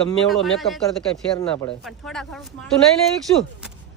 ગમે એવડો મેકઅપ કરે તો કઈ ફેર ના પડે. પણ થોડા ઘણું તું નહીં નહીં વિકસું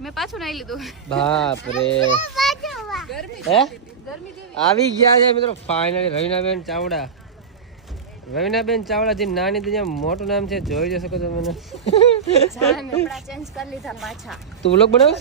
મેં પાછું નહીં લીધું. બાપ રે હે આવી ગયા છે મિત્રો ફાઇનલી રવિનાબેન ચાવડા. રવિનાબેન ચાવડા જે નાની થી મોટું નામ છે જોઈ જશો તમે મને. કપડા ચેન્જ કરી લીધા પાછા. તું વ્લોગ બનાવ?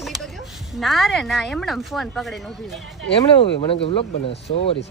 ના રે ના એમણે ફોન પકડીને ઊભી રહી. એમને ઊભી મને કે વ્લોગ બનાવ. સોરી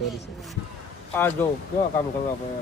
આ જો કેવા કામ કરવા પડે.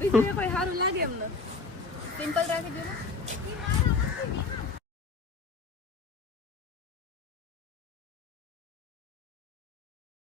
બીજું કોઈ સારું લાગે એમ ને સિમ્પલ રાખી દો.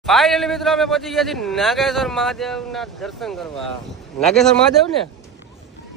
ફાઇનલી મિત્રો અમે પહોંચી ગયા છીએ નાગેશ્વર મહાદેવ ના દર્શન કરવા. નાગેશ્વર મહાદેવ ને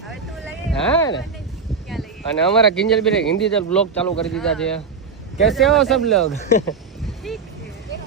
હવે તું લઈ હા ને. ક્યાં લઈ અને અમારા કિંજલ બેન હિન્દી બ્લોગ ચાલુ કરી દીધા છે. કેસે હો સબ લોગ?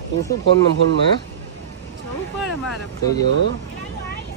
તું શું ફોનમાં જવું પડે મારે. જોજો.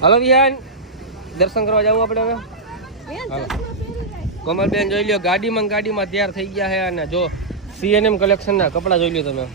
હાલો વિહાન દર્શન કરવા જવું આપણે હવે. હાલો કોમલબેન જોઈ લ્યો ગાડીમાં તૈયાર થઈ ગયા છે. અને જો CNM કલેક્શન ના કપડા જોઈ લ્યો તમે.